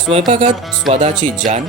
स्वयंपाकात स्वादाची जान,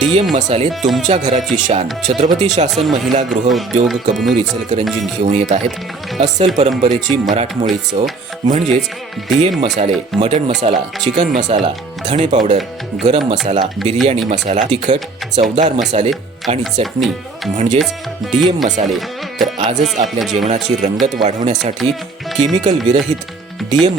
डीएम मसाले तुमच्या घराची शान. छत्रपती शासन महिला गृह उद्योग कबनूर इचलकरंजी घेऊन येत आहेत अस्सल परंपरेची मराठमोळी चव म्हणजेच डीएम मसाले. मटन मसाला, चिकन मसाला, धणे पावडर, गरम मसाला, बिर्याणी मसाला, तिखट चवदार मसाले आणि चटणी म्हणजेच डीएम मसाले. तर आजच आपल्या जेवणाची रंगत वाढवण्यासाठी केमिकल विरहित डीएम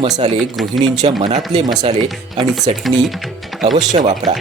मसाले, गृहिणींच्या मनातले मसाले आणि चटणी अवश्य वापरा.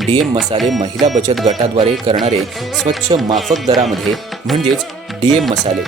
डीएम मसाले महिला बचत गटाद्वारे करणारे स्वच्छ माफक दरामध्ये म्हणजेच डीएम मसाले.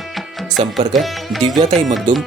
संपर्क दिव्याताई मगदूम,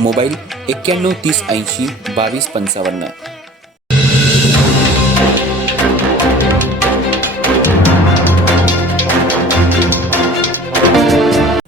मोबाईल 91 30 80 22 55.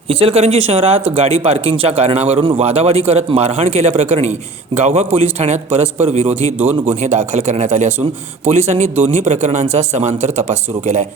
इचलकरंजी शहरात गाडी पार्किंगच्या कारणावरून वादावादी करत मारहाण केल्याप्रकरणी गावभाग पोलीस ठाण्यात परस्पर विरोधी 2 गुन्हे दाखल करण्यात आले असून पोलिसांनी दोन्ही प्रकरणांचा समांतर तपास सुरू केला आहे.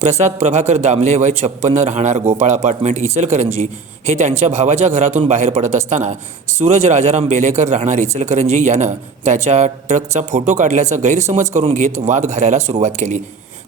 प्रसाद प्रभाकर दामले वय 56 राहणार गोपाळ अपार्टमेंट इचलकरंजी हे त्यांच्या भावाच्या घरातून बाहेर पडत असताना सूरज राजाराम बेलेकर राहणार इचलकरंजी यानं त्याच्या ट्रकचा फोटो काढल्याचा गैरसमज करून घेत वाद घालायला सुरुवात केली.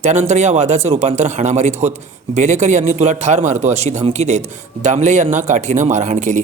त्यानंतर या वादाचं रूपांतर हाणामारीत होत बेलेकर यांनी तुला ठार मारतो अशी धमकी देत दामले यांना काठीनं मारहाण केली.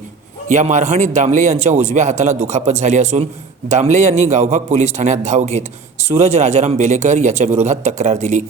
या मारहाणीत दामले यांच्या उजव्या हाताला दुखापत झाली असून दामले यांनी गावभाग पोलीस ठाण्यात धाव घेत सूरज राजाराम बेलेकर याच्या विरोधात तक्रार दिली.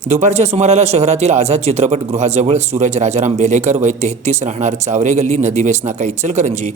दुपारच्या सुमाराला शहरातील आझाद चित्रपटगृहाजवळ सूरज राजाराम बेलेकर वय 33 राहणार चावरे गल्ली नदीवेस नाका इचलकरंजी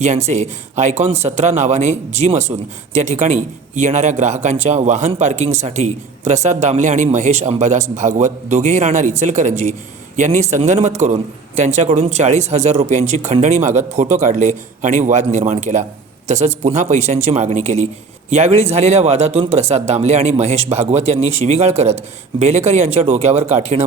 यांचे आयकॉन 17 नावाने जिम असून त्या ठिकाणी येणाऱ्या ग्राहकांच्या वाहन पार्किंगसाठी प्रसाद दामले आणि महेश अंबादास भागवत दोघेही राहणार इचलकरंजी यांनी संगनमत करून त्यांच्याकडून 40,000 रुपयांची खंडणी मागत फोटो काढले आणि वाद निर्माण केला. तसंच पुन्हा पैशांची मागणी केली. यावेळी झालेल्या वादातून प्रसाद दामले आणि महेश भागवत यांनी शिवीगाळ करत बेलेकर यांच्या डोक्यावर काठीनं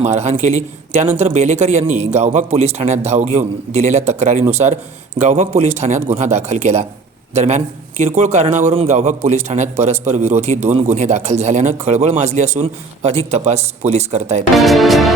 मारहाण केली. त्यानंतर बेलेकर यांनी गावभाग पोलीस ठाण्यात धाव घेऊन दिलेल्या तक्रारीनुसार गावभाग पोलीस ठाण्यात गुन्हा दाखल केला. दरम्यान किरकोळ कारणावरून गावभाग पोलीस ठाण्यात परस्पर विरोधी 2 गुन्हे दाखल झाल्यानं खळबळ माजली असून अधिक तपास पोलीस करतायत.